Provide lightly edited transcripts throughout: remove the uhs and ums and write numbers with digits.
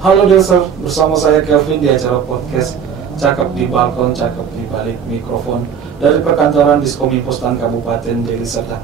Halo Delser, bersama saya Kelvin di acara podcast Cakep di Balkon, Cakep di Balik Mikrofon dari perkantoran Diskominfo Kabupaten Deli Serdang.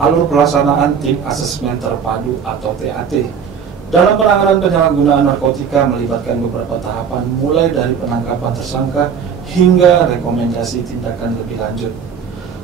Alur pelaksanaan tim asesmen terpadu atau TAT dalam penanganan penyalahgunaan narkotika melibatkan beberapa tahapan, mulai dari penangkapan tersangka hingga rekomendasi tindakan lebih lanjut.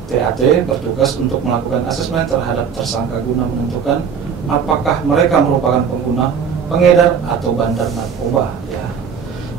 TAT bertugas untuk melakukan asesmen terhadap tersangka guna menentukan apakah mereka merupakan pengguna, pengedar, atau bandar narkoba. Ya.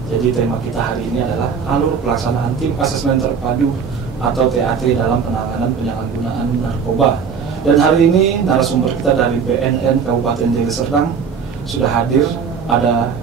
Jadi tema kita hari ini adalah alur pelaksanaan tim asesmen terpadu atau TAT dalam penanganan penyalahgunaan narkoba. Dan hari ini narasumber kita dari BNN Kabupaten Deli Serdang sudah hadir. Ada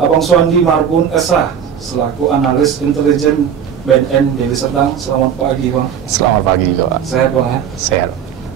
Abang Suwandi Marbun Esa selaku analis intelijen BNN Deli Serdang. Selamat pagi, Bang. Selamat pagi juga, Pak. Sehat, Bang, ya? Sehat.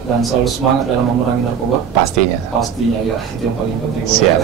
Dan selalu semangat dalam memerangi narkoba? Pastinya. Pastinya, ya. Itu yang paling penting. Siap.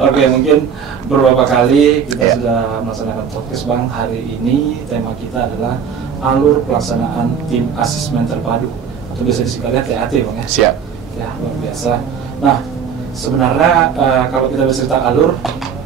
Oke, mungkin beberapa kali kita Ya. sudah melaksanakan podcast, Bang. Hari ini tema kita adalah alur pelaksanaan tim asesmen terpadu atau biasa disingkatnya TAT, Bang, ya? Siap. Ya, luar biasa. Nah, sebenarnya kalau kita bercerita alur,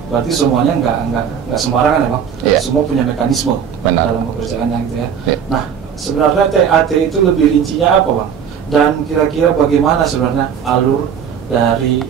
berarti semuanya nggak sembarangan ya, Bang? Iya. Semua punya mekanisme Benar. dalam pekerjaannya gitu ya. Iya. Nah, sebenarnya TAT itu lebih rincinya apa, Bang? Dan kira-kira bagaimana sebenarnya alur dari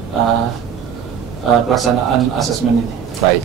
pelaksanaan asesmen ini? Baik.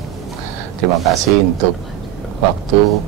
Terima kasih untuk waktu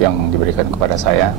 yang diberikan kepada saya.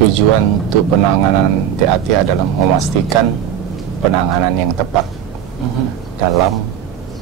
Tujuan untuk penanganan TAT adalah memastikan penanganan yang tepat dalam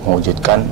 mewujudkan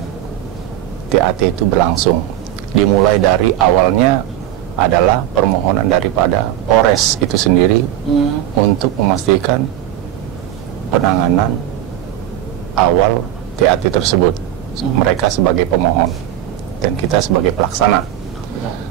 TAT itu berlangsung. Dimulai dari awalnya adalah permohonan daripada Polres itu sendiri untuk memastikan penanganan awal TAT tersebut. Mereka sebagai pemohon dan kita sebagai pelaksana.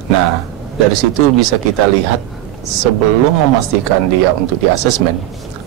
Nah, dari situ bisa kita lihat sebelum memastikan dia untuk diasesmen,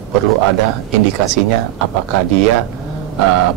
perlu ada indikasinya apakah dia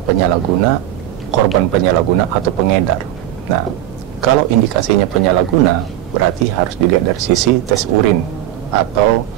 penyalahguna, korban penyalahguna atau pengedar. Nah, kalau indikasinya penyalahguna, berarti harus dilihat dari sisi tes urin atau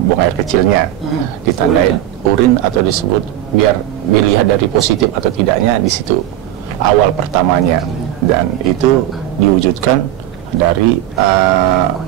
buang air kecilnya, ditandai urin atau disebut, biar dilihat dari positif atau tidaknya di situ awal pertamanya, dan itu diwujudkan dari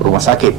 rumah sakit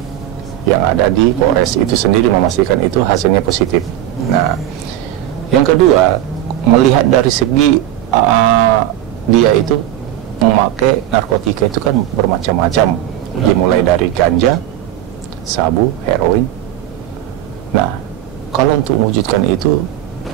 yang ada di Polres itu sendiri memastikan itu hasilnya positif. Nah, yang kedua, melihat dari segi dia itu memakai narkotika itu kan bermacam-macam, dimulai dari ganja, sabu, heroin. Nah, kalau untuk mewujudkan itu,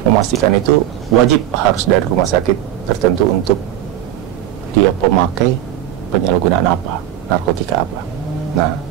memastikan itu wajib harus dari rumah sakit tertentu untuk dia pemakai penyalahgunaan apa, narkotika apa. Nah,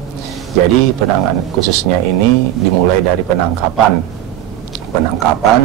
jadi penanganan khususnya ini dimulai dari penangkapan.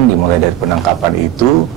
Dimulai dari penangkapan itu,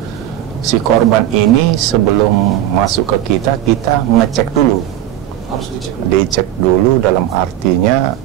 si korban ini sebelum masuk ke kita ngecek dulu. Harus Dicek dulu dalam artinya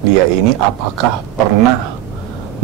dia ini apakah pernah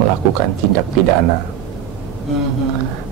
melakukan tindak pidana.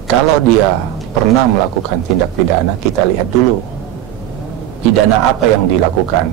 Kalau dia pernah melakukan tindak pidana, kita lihat dulu pidana apa yang dilakukan.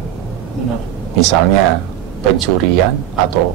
Benar. Misalnya pencurian atau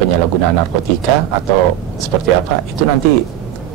penyalahgunaan narkotika atau seperti apa, itu nanti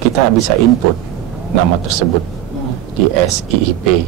kita bisa input nama tersebut di SIIP,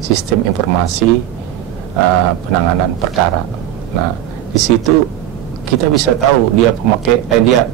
Sistem Informasi Penanganan Perkara. Nah, di situ kita bisa tahu dia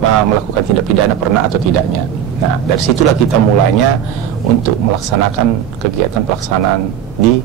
melakukan tindak pidana pernah atau tidaknya. Nah, dari situlah kita mulainya untuk melaksanakan kegiatan pelaksanaan di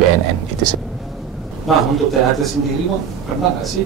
BNN itu sendiri. Nah, untuk TAT sendiri, Bang, pernah nggak sih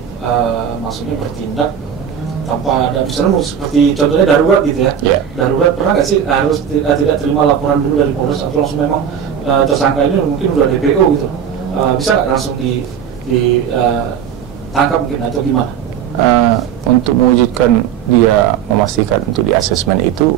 maksudnya bertindak tanpa ada, misalnya seperti contohnya darurat gitu ya? Yeah. Darurat, pernah nggak sih harus tidak terima laporan dulu dari Polres atau langsung memang tersangka ini mungkin udah DPO gitu? Bisa nggak langsung ditangkap mungkin atau gimana? Untuk mewujudkan dia memastikan untuk di asesmen itu,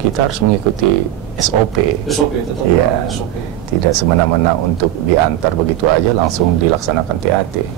kita harus mengikuti SOP. SOP, tetap Ya, SOP. tidak semena-mena untuk diantar begitu aja langsung dilaksanakan TAT.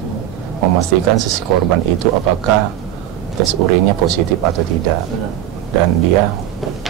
Memastikan sisi korban itu apakah tes urinnya positif atau tidak. Benar. Dan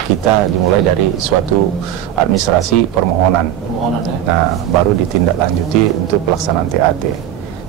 kita dimulai dari suatu administrasi permohonan. Permohonan, ya. Nah, baru ditindaklanjuti untuk pelaksanaan TAT.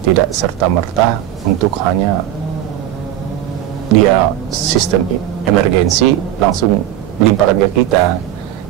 Tidak serta-merta untuk hanya dia sistem emergensi langsung limpahkan ke kita.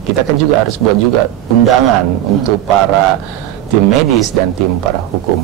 Kita kan juga harus buat juga undangan untuk para tim medis dan tim para hukum.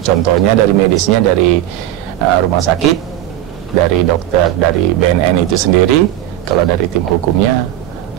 Contohnya dari medisnya dari rumah sakit, dari dokter, dari BNN itu sendiri. Kalau dari tim hukumnya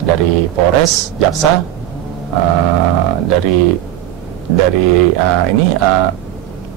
dari Polres, jaksa, dari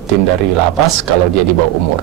tim dari lapas kalau dia di bawah umur.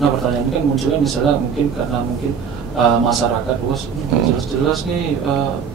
Nah, pertanyaan ini kan munculnya misalnya mungkin karena mungkin masyarakat luas jelas-jelas nih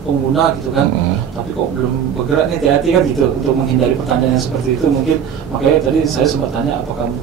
pengguna gitu kan, tapi kok belum bergerak nih, hati-hati kan gitu untuk menghindari pertanyaan yang seperti itu. Mungkin makanya tadi saya sempat tanya apakah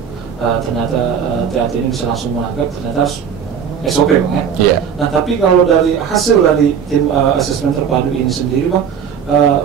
ternyata THT ini bisa langsung menangkap, ternyata harus SOP Bang ya. Yeah. Nah, tapi kalau dari hasil dari tim asesmen terpadu ini sendiri Bang,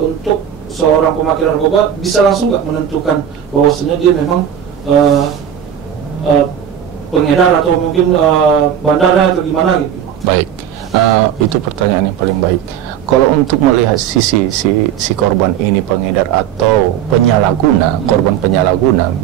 untuk seorang pemakaian narkoba bisa langsung nggak menentukan bahwasanya dia memang pengedar atau mungkin bandarnya atau gimana gitu? Baik, itu pertanyaan yang paling baik. Kalau untuk melihat sisi si korban ini pengedar atau penyalahguna, korban penyalahguna,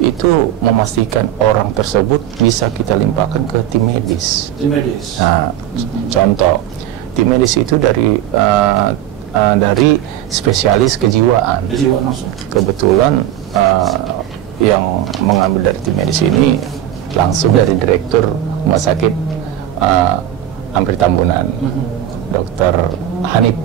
itu memastikan orang tersebut bisa kita limpahkan ke tim medis. Tim medis. Nah, contoh tim medis itu dari spesialis kejiwaan. Kejiwaan langsung. Kebetulan yang mengambil dari tim medis ini langsung dari Direktur Rumah Sakit Ampri Tambunan, Dr. Hanif.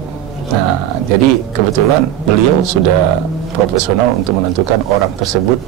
Nah, jadi kebetulan beliau sudah profesional untuk menentukan orang tersebut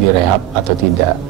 direhab atau tidak,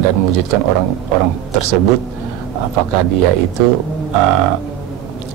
dan mewujudkan orang tersebut apakah dia itu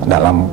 dalam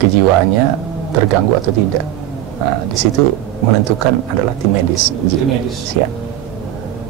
kejiwaannya terganggu atau tidak. Nah, di situ menentukan adalah tim medis. Tim medis. Ya.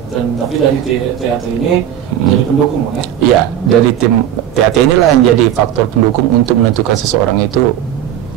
Dan tapi dari THT ini menjadi pendukung ya? Iya, dari tim THT inilah yang jadi faktor pendukung untuk menentukan seseorang itu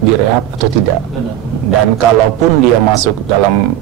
direhab atau tidak. Benar. Dan kalaupun dia masuk dalam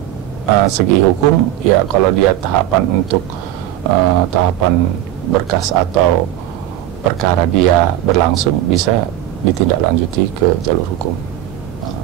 segi hukum, ya kalau dia tahapan untuk tahapan berkas atau perkara dia berlangsung, bisa ditindaklanjuti ke jalur hukum.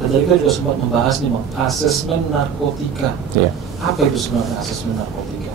Dan tadi kita juga sempat membahas nih Bang, asesmen narkotika. Ya. Apa itu sebenarnya asesmen narkotika?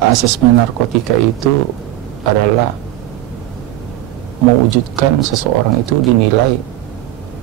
Asesmen narkotika itu adalah mewujudkan seseorang itu dinilai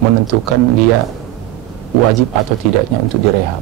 menentukan dia wajib atau tidaknya untuk direhab.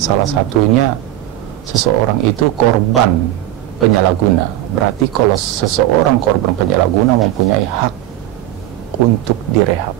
Salah satunya seseorang itu korban penyalahguna. Berarti kalau seseorang korban penyalahguna mempunyai hak untuk direhab.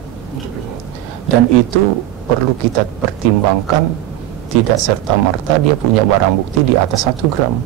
Dan itu perlu kita pertimbangkan, tidak serta-merta dia punya barang bukti di atas 1 gram.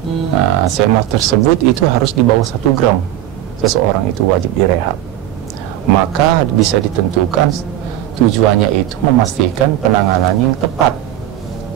Nah, SEMA tersebut itu harus di bawah 1 gram. Seseorang itu wajib direhab. Maka bisa ditentukan tujuannya itu memastikan penanganan yang tepat.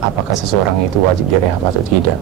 Apakah seseorang itu wajib direhab atau tidak.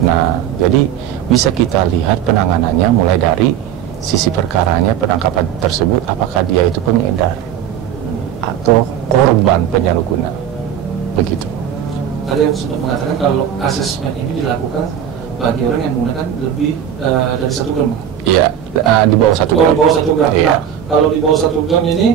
Nah, jadi bisa kita lihat penanganannya mulai dari sisi perkaranya, penangkapan tersebut, apakah dia itu pengedar atau korban penyalahguna. Begitu. Tadi yang sudah mengatakan kalau asesmen ini dilakukan bagi orang yang menggunakan lebih dari 1 gram. Iya, di bawah 1 gram. Di bawah 1 gram. Iya. Nah, kalau di bawah 1 gram ini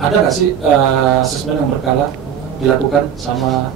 ada nggak sih asesmen yang berkala dilakukan sama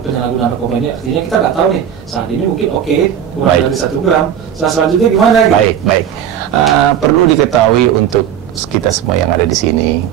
penyalahguna narkoba ini? Artinya kita nggak tahu nih, saat ini mungkin kurang dari 1 gram. Saat selanjutnya gimana? Gitu? Baik. Perlu diketahui untuk kita semua yang ada di sini,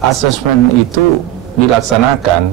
asesmen itu dilaksanakan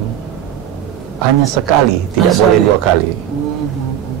hanya sekali, tidak boleh 2 kali.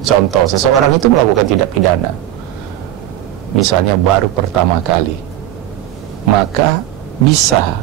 Contoh, seseorang itu melakukan tindak pidana, misalnya baru pertama kali, maka bisa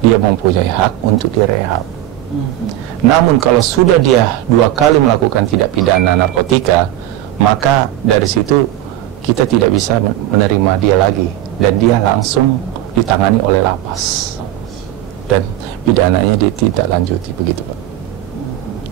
dia mempunyai hak untuk direhab. Namun kalau sudah dia 2 kali melakukan tindak pidana narkotika, maka dari situ kita tidak bisa menerima dia lagi, dan dia langsung ditangani oleh lapas dan pidananya ditindaklanjuti, begitu Pak.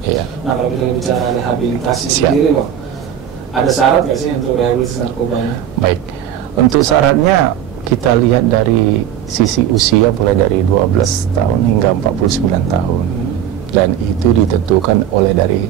Iya. Nah, kalau kita bicara rehabilitasi sendiri Bang, ada syarat nggak sih untuk rehabilitasi narkobanya? Baik, untuk syaratnya kita lihat dari sisi usia mulai dari 12 tahun hingga 49 tahun, dan itu ditentukan oleh dari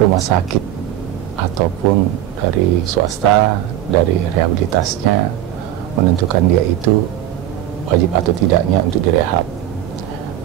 rumah sakit ataupun dari swasta, dari rehabilitasnya menentukan dia itu wajib atau tidaknya untuk direhab,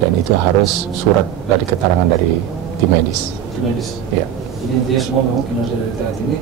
dan itu harus surat dari keterangan dari tim medis. Tim medis. Ya. Tim Jadi intinya semua memang kinerja dari THT ini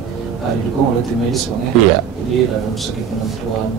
didukung oleh tim medis Bang ya. Iya. Jadi dalam segi penentuan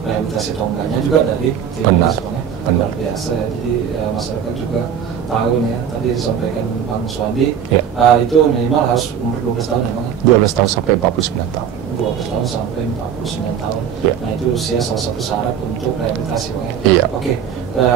rehabilitasi atau enggaknya juga dari tim Benar. medis Bang ya. Benar. Luar biasa ya. Jadi masyarakat juga tahu nih ya, tadi disampaikan Bang Suwandi, Iya. itu minimal harus umur 12 tahun ya Bang ya? 12 tahun sampai 49 tahun. 12 tahun sampai 49 tahun. Iya. Nah itu usia salah satu syarat untuk rehabilitasi Bang ya. Iya. Oke,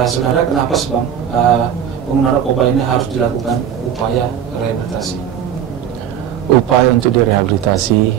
sebenarnya kenapa sih Bang pengguna narkoba ini harus dilakukan upaya rehabilitasi? Upaya untuk direhabilitasi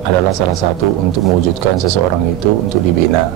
adalah salah satu untuk mewujudkan seseorang itu untuk dibina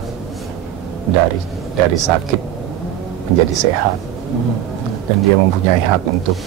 dari sakit menjadi sehat, dan dia mempunyai hak untuk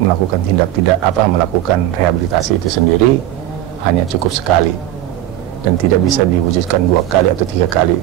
melakukan melakukan rehabilitasi itu sendiri hanya cukup sekali dan tidak bisa diwujudkan 2 kali atau 3 kali.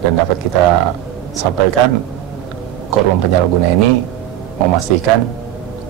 Dan dapat kita sampaikan, korban penyalahguna ini memastikan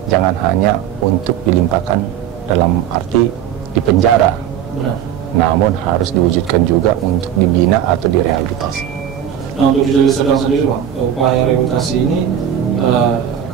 jangan hanya untuk dilimpahkan dalam arti di penjara, Benar. namun harus diwujudkan juga untuk dibina atau direhabilitasi. Nah untuk di Deli Serdang sendiri Bang, upaya rehabilitasi ini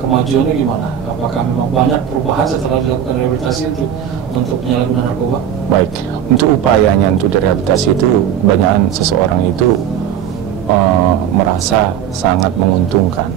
kemajuannya gimana? Apakah memang banyak perubahan setelah dilakukan rehabilitasi untuk penyalahguna narkoba? Baik, untuk upayanya untuk direhabilitasi itu banyak seseorang itu merasa sangat menguntungkan.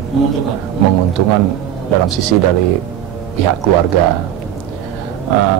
Menguntungkan dalam sisi dari pihak keluarga.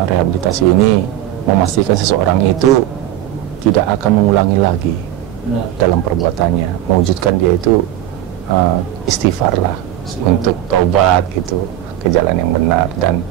Rehabilitasi ini memastikan seseorang itu tidak akan mengulangi lagi dalam perbuatannya, mewujudkan dia itu istighfar lah untuk taubat gitu ke jalan yang benar. Dan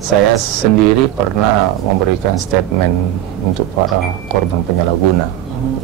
saya sendiri pernah memberikan statement untuk para korban penyalahguna,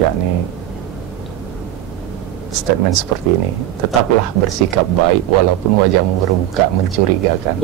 yakni statement seperti ini: tetaplah bersikap baik walaupun wajahmu bermuka mencurigakan.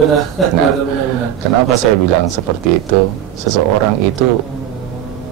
Nah, kenapa saya bilang seperti itu? Seseorang itu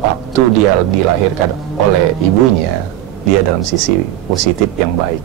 waktu dia dilahirkan oleh ibunya, dia dalam sisi positif yang baik,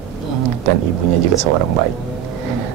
dan ibunya juga seorang baik.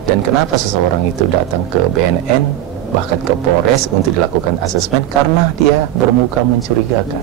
Dan kenapa seseorang itu datang ke BNN, bahkan ke Polres untuk dilakukan asesmen? Karena dia bermuka mencurigakan.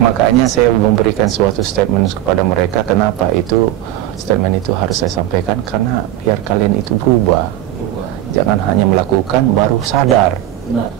Makanya saya memberikan suatu statement kepada mereka. Kenapa itu statement itu harus saya sampaikan? Karena biar kalian itu berubah. Jangan hanya melakukan baru sadar.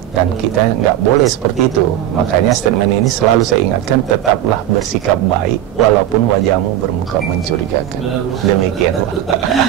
Dan kita nggak boleh seperti itu. Makanya statement ini selalu saya ingatkan, tetaplah bersikap baik walaupun wajahmu bermuka mencurigakan. Demikian Pak.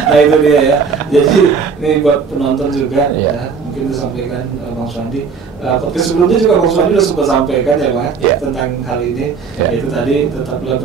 Nah itu dia ya. Jadi ini buat penonton juga ya, mungkin disampaikan Bang Suwandi. Podcast sebelumnya juga Bang Suwandi sudah sempat sampaikan ya Bang tentang hal ini. Yaitu tadi tetaplah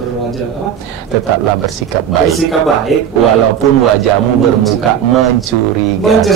tetaplah bersikap baik. Bersikap baik walaupun wajahmu bermuka mencurigakan.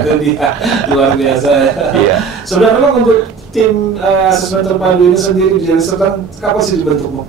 Itu dia, luar biasa ya. Iya. Sebenarnya Bang, untuk tim asesmen terpadu ini sendiri di Deli Serdang kapan sih dibentuk Bang?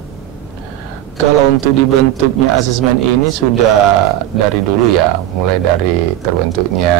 Kalau untuk dibentuknya asesmen ini sudah dari dulu ya, mulai dari terbentuknya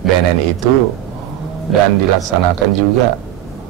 BNN itu, dan dilaksanakan juga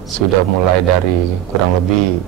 sudah mulai dari kurang lebih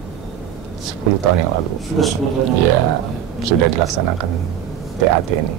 10 tahun yang lalu. Sudah 10 tahun yang ya, lalu. Sudah dilaksanakan TAT ini.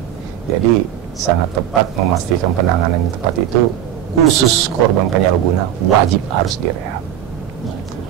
Jadi sangat tepat memastikan penanganan yang tepat itu. Khusus korban penyalahguna wajib harus direhab.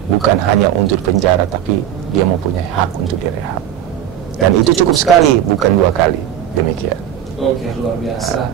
Bukan hanya untuk penjara, tapi dia mempunyai hak untuk direhab. Dan itu cukup sekali, bukan 2 kali. Demikian. Oke, luar biasa.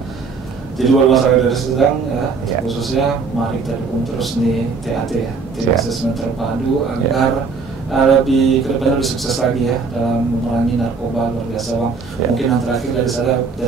Jadi buat masyarakat Deli Serdang ya, khususnya mari kita dukung terus nih TAT ya, tim asesmen terpadu, agar lebih kedepannya lebih sukses lagi ya dalam memerangi narkoba. Luar biasa Bang. Mungkin yang terakhir dari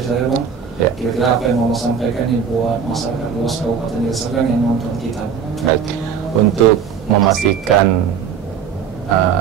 saya Bang, kira-kira apa yang mau sampaikan nih buat masyarakat luas Kabupaten Deli Serdang yang nonton kita? Baik, untuk memastikan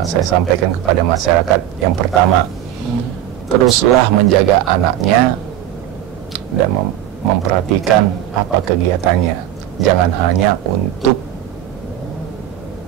saya sampaikan kepada masyarakat, yang pertama, teruslah menjaga anaknya dan memperhatikan apa kegiatannya. Jangan hanya untuk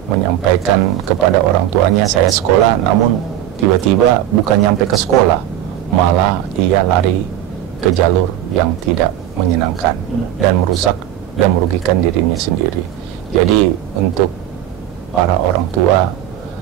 menyampaikan kepada orang tuanya saya sekolah, namun tiba-tiba bukan nyampe ke sekolah, malah dia lari ke jalur yang tidak menyenangkan dan merusak dan merugikan dirinya sendiri. Jadi untuk para orang tua,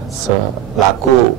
selaku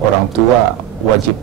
orang tua wajib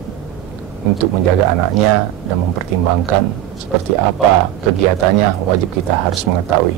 untuk menjaga anaknya dan mempertimbangkan seperti apa kegiatannya, wajib kita harus mengetahui.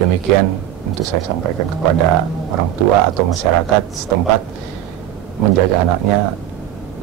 Demikian untuk saya sampaikan kepada orang tua atau masyarakat setempat, menjaga anaknya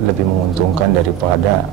lebih menguntungkan daripada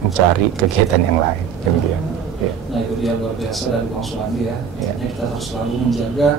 mencari kegiatan yang lain. Demikian. Iya. Nah itu dia luar biasa dari Bang Suwandi ya. Iya. Intinya kita harus selalu menjaga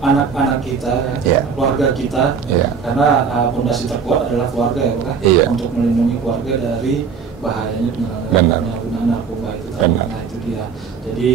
anak-anak kita, Iya. keluarga kita, Iya. karena fondasi terkuat adalah keluarga ya Pak, Iya. untuk melindungi keluarga dari bahayanya penyalahgunaan narkoba itu. Benar. Nah itu dia. Jadi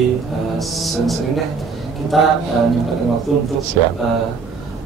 sering-sering deh kita nyempetin waktu untuk Siap.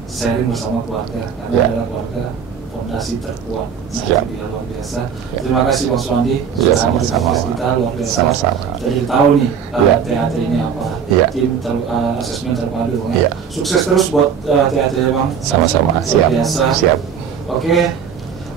sharing bersama keluarga, karena Ya. adalah keluarga fondasi terkuat. Nah Siap. itu dia luar biasa. Ya. Terima kasih Bang Suwandi. Ya, sudah hadir di sama-sama. podcast kita, luar biasa. Sama-sama. Jadi tahu nih Ya. THT ini apa. Ya. Tim asesmen terpadu Bang. Ya. Sukses terus buat THT ya Bang. Sama-sama. Luar Siap. biasa. Siap. Oke,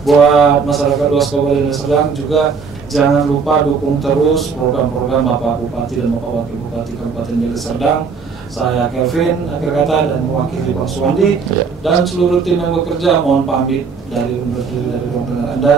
buat masyarakat luas Kabupaten Deli Serdang juga jangan lupa dukung terus program-program Bapak Bupati dan Bapak Wakil Bupati Kabupaten Deli Serdang. Saya Kelvin, akhir kata, dan mewakili Bang Suwandi Ya. dan seluruh tim yang bekerja, mohon pamit dari undur diri dari ruang dengar Anda.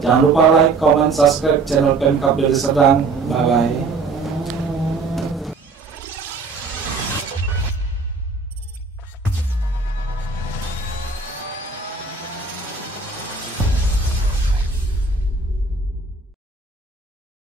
Jangan lupa like, comment, subscribe channel Pemkab Deli Serdang. Bye-bye.